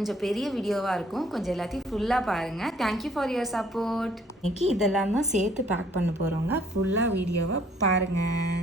கொஞ்சம் பெரிய வீடியோவாக இருக்கும். கொஞ்சம் எல்லாத்தையும் ஃபுல்லாக பாருங்கள். Thank you for your support. இன்னைக்கு இதெல்லாம் தான் சேர்த்து பேக் பண்ண போகிறோங்க. ஃபுல்லாக வீடியோவை பாருங்கள்.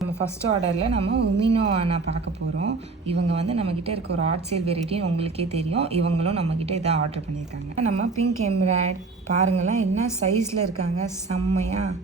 நம்ம ஃபஸ்ட் ஆர்டரில் நம்ம உமினோ ஆனா பார்க்க போகிறோம். இவங்க வந்து நம்மக்கிட்ட இருக்க ஒரு ஆர்ட் சேல் வெரைட்டின்னு உங்களுக்கே தெரியும். இவங்களும் நம்மக்கிட்ட இதை ஆர்டர் பண்ணியிருக்காங்க. நம்ம பிங்க் எம்ராய்ட் பாருங்களேன், என்ன சைஸில் இருக்காங்க, செம்மையாக.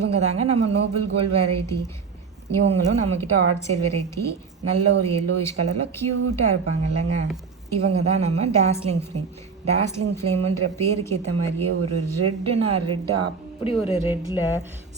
இவங்க தாங்க நம்ம நோபல் கோல்டு வெரைட்டி. இவங்களும் நம்மக்கிட்ட ஆர்ட் சேல் வெரைட்டி. நல்ல ஒரு எல்லோயிஷ் கலரில் க்யூட்டாக இருப்பாங்க இல்லைங்க. இவங்க தான் நம்ம டாஸ்லிங் ஃப்ளேம். டாஸ்லிங் ஃப்ளேமுன்ற பேருக்கு ஏற்ற மாதிரியே ஒரு ரெட்டுனா ரெட்டு, அப்படி ஒரு ரெட்டில்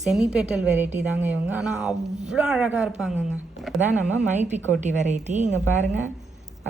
செமி பெட்டல் வெரைட்டி தாங்க இவங்க. ஆனால் அவ்வளோ அழகாக இருப்பாங்கங்க. அதான் நம்ம மை பிகோட்டி வெரைட்டி. இங்கே பாருங்கள்,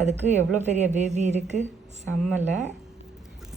அதுக்கு எவ்வளோ பெரிய பேபி இருக்குது, செம்மலை.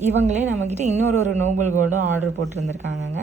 இவங்களே நம்மக்கிட்ட இன்னொரு நோபல் கோல்டும் ஆர்டர் போட்டிருந்துருக்காங்கங்க.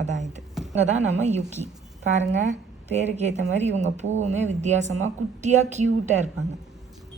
அதான் இது. இங்கே தான் நம்ம யுக்கி. பாருங்கள், பேருக்கு ஏற்ற மாதிரி இவங்க பூவுமே வித்தியாசமாக குட்டியாக க்யூட்டாக இருப்பாங்க.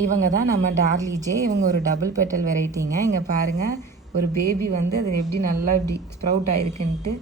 இவங்க தான் நம்ம டார்லிஜே. இவங்க ஒரு டபுள் பெட்டல் வெரைட்டிங்க. இங்கே பாருங்கள், ஒரு பேபி வந்து அது எப்படி நல்லா இப்படி ஸ்ப்ரவுட் ஆகிருக்குன்ட்டு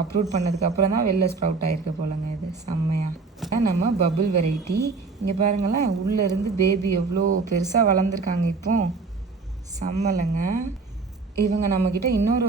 அப்ரூவ் பண்ணதுக்கப்புறம் தான் வெளில ஸ்ப்ரவுட் ஆகிருக்கு போலங்க. இது செம்மையாக. நம்ம பபுள் வெரைட்டி. இங்கே பாருங்களேன், உள்ளேருந்து பேபி எவ்வளோ பெருசாக வளர்ந்துருக்காங்க. இப்போ செம்மலைங்க. இவங்க நம்மக்கிட்ட இன்னொரு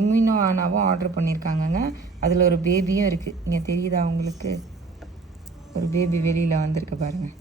உமினோ ஆனாவும் ஆர்டர் பண்ணியிருக்காங்கங்க. அதில் ஒரு பேபியும் இருக்குது. இங்கே தெரியுதா உங்களுக்கு? ஒரு பேபி வெளியில் வந்திருக்கு பாருங்கள்,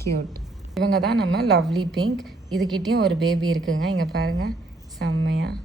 க்யூட். இவங்க தான் நம்ம லவ்லி பிங்க். இதுக்கிட்டேயும் ஒரு பேபி இருக்குங்க. இங்கே பாருங்கள், செம்மையாக.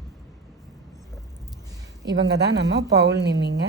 இவங்க தான் நம்ம பவுல்னிமிங்க.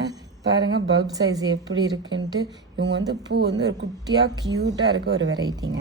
பாருங்கள் பல்ப் சைஸ் எப்படி இருக்குன்ட்டு. இவங்க வந்து பூ வந்து ஒரு குட்டியாக க்யூட்டாக இருக்க ஒரு வெரைட்டிங்க.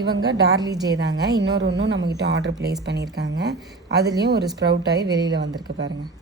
இவங்க டார்லிஜே தாங்க. இன்னொன்றும் நம்மக்கிட்ட ஆர்டர் ப்ளேஸ் பண்ணியிருக்காங்க. அதுலேயும் ஒரு ஸ்ப்ரவுட் ஆகி வெளியில் வந்திருக்கு பாருங்கள்.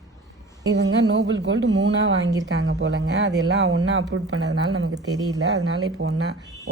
இவங்க நோபல் கோல்டு 3 வாங்கியிருக்காங்க போலங்க. அது எல்லாம் ஒன்றா அப்லோட் பண்ணதுனால நமக்கு தெரியல. அதனால இப்போ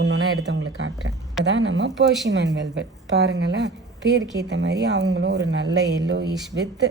ஒன்றா எடுத்து உங்களுக்கு காட்டுறேன். அதான் நம்ம பர்ஷிமன் வெல்வெட். பாருங்களேன், பேருக்கு ஏற்ற மாதிரி அவங்களும் ஒரு நல்ல எல்லோயிஷ் வித்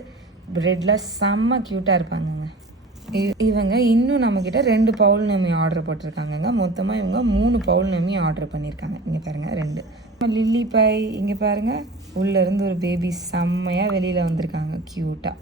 பிரெட்டில் செம்ம க்யூட்டாக இருப்பாங்கங்க. இவங்க இன்னும் நம்மக்கிட்ட 2 பவுல்னமி ஆர்டர் போட்டிருக்காங்கங்க. மொத்தமாக இவங்க 3 பவுல்னமி ஆர்டர் பண்ணியிருக்காங்க. இங்கே பாருங்கள் 2. லில்லி பை இங்கே பாருங்கள், உள்ளேருந்து ஒரு பேபி செம்மையாக வெளியில் வந்திருக்காங்க க்யூட்டாக.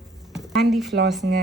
கேண்டி ஃப்ளாஸுங்க.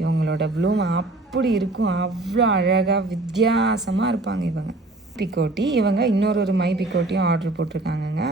இவங்களோட ப்ளூம் அப்படி இருக்கும், அவ்வளோ அழகாக வித்தியாசமாக இருப்பாங்க இவங்க. பிகோட்டி. இவங்க இன்னொரு மை பிகோட்டியும் ஆர்டர் போட்டிருக்காங்கங்க.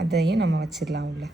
அதையும் நம்ம வச்சிடலாம் உள்ள.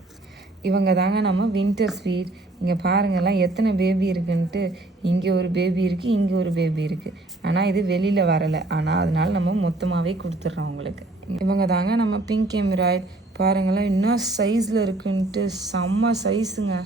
இவங்க தாங்க நம்ம வின்டர் ஸ்வீட். இங்கே பாருங்கள்லாம் எத்தனை பேபி இருக்குன்ட்டு. இங்கே ஒரு பேபி இருக்குது, இங்கே ஒரு பேபி இருக்குது. ஆனால் இது வெளியில் வரலை. ஆனால் அதனால நம்ம மொத்தமாகவே கொடுத்துட்றோம் உங்களுக்கு. இவங்க தாங்க நம்ம பிங்க் எம்ராய்ட். பாருங்கள்லாம் இன்னும் சைஸில் இருக்குன்ட்டு, செம்ம சைஸுங்க.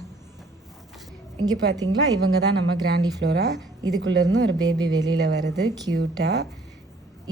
இங்கே பார்த்தீங்களா, இவங்க தான் நம்ம கிராண்டி ஃப்ளோரா. இதுக்குள்ளேருந்து ஒரு பேபி வெளியில் வருது க்யூட்டாக.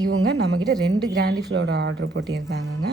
இவங்க நம்மக்கிட்ட 2 கிராண்டி ஃப்ளோரா ஆர்டர் போட்டியிருந்தாங்கங்க.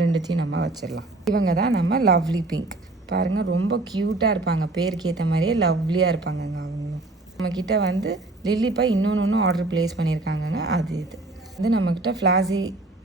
2த்தையும் நம்ம வச்சிடலாம். இவங்க தான் நம்ம லவ்லி பிங்க். பாருங்கள், ரொம்ப க்யூட்டாக இருப்பாங்க. பேருக்கு ஏற்ற மாதிரியே லவ்லியாக இருப்பாங்கங்க அவங்களும். நம்மக்கிட்ட வந்து லில்லி பை இன்னொன்று ஆர்டர் ப்ளேஸ் பண்ணியிருக்காங்கங்க. அது இது வந்து நம்மக்கிட்ட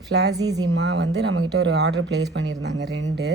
ஃப்ளாஸி ஜிமா வந்து நம்மக்கிட்ட ஒரு ஆர்டர் ப்ளேஸ் பண்ணியிருந்தாங்க 2.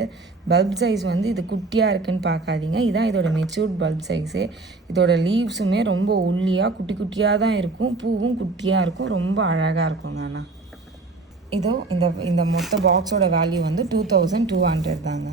பல்ப் சைஸ் வந்து இது குட்டியாக இருக்குதுன்னு பார்க்காதீங்க. இதுதான் இதோட மெச்சூர்ட் பல்ப் சைஸு. இதோட லீவ்ஸுமே ரொம்ப ஒல்லியாக குட்டி குட்டியாக தான் இருக்கும். பூவும் குட்டியாக இருக்கும், ரொம்ப அழகாக இருக்குங்க. ஆனால் இந்த மொத்த பாக்ஸோட வேல்யூ வந்து 2200 தாங்க.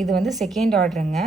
இது வந்து செகண்ட் ஆர்டருங்க.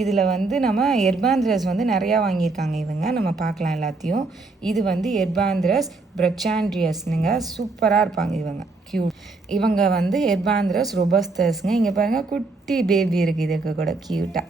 இதில் வந்து நம்ம எர்பாந்திரஸ் வந்து நிறையா வாங்கியிருக்காங்க இவங்க. நம்ம பார்க்கலாம் எல்லாத்தையும். இது வந்து எர்பாந்திரஸ் பிரச்சாண்ட்ரியஸ்னுங்க. சூப்பராக இருப்பாங்க இவங்க, க்யூட். இவங்க வந்து எர்பாந்திரஸ் ரொபஸ்தஸ்ங்க. இங்கே பாருங்கள், குட்டி பேபி இருக்குது இதுக்கு கூட க்யூட்டாக,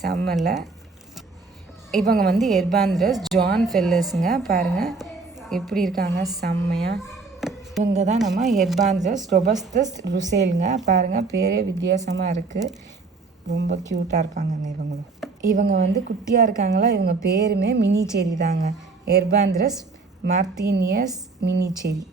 செம்மல. இவங்க வந்து எர்பாந்திரஸ் ஜான் ஃபெல்லஸ்ங்க. பாருங்கள் எப்படி இருக்காங்க, செம்மையாக. இவங்க தான் நம்ம எர்பாந்திரஸ் ரொபஸ்தஸ் ருசேலுங்க. பாருங்கள், பேரே வித்தியாசமாக இருக்குது, ரொம்ப க்யூட்டாக இருப்பாங்கங்க இவங்களும். இவங்க வந்து குட்டியாக இருக்காங்களா, இவங்க பேருமே மினி செரி தாங்க. எர்பாந்திரஸ் மார்த்தீனியஸ் மினி செரி.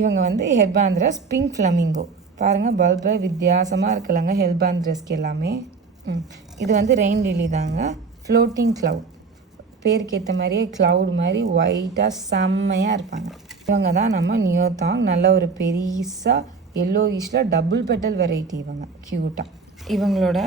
இவங்க வந்து ஹெர்பாந்திரஸ் பிங்க் ஃப்ளமிங்கோ. பாருங்கள், பல்பு வித்தியாசமாக இருக்குல்லங்க ஹெர்பாந்திரஸ்க்கு எல்லாமே. இது வந்து ரெயின் லில்லி தாங்க. Floating cloud. பேருக்கு ஏற்ற மாதிரியே க்ளவுட் மாதிரி ஒயிட்டாக செம்மையாக இருப்பாங்க. இவங்க தான் நம்ம நியோதாங். நல்ல ஒரு பெரிசாக எல்லோயிஷில் டபுள் பெட்டல் வெரைட்டி இவங்க, க்யூட்டாக. இவங்களோட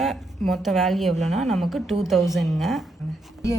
மொத்த வேல்யூ எவ்வளோனா நமக்கு 2000ங்க.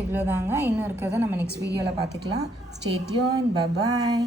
இவ்வளோ தாங்க. இன்னும் இருக்கிறத நம்ம நெக்ஸ்ட் வீடியோவில் பார்த்துக்கலாம். Stay tune. Bye bye.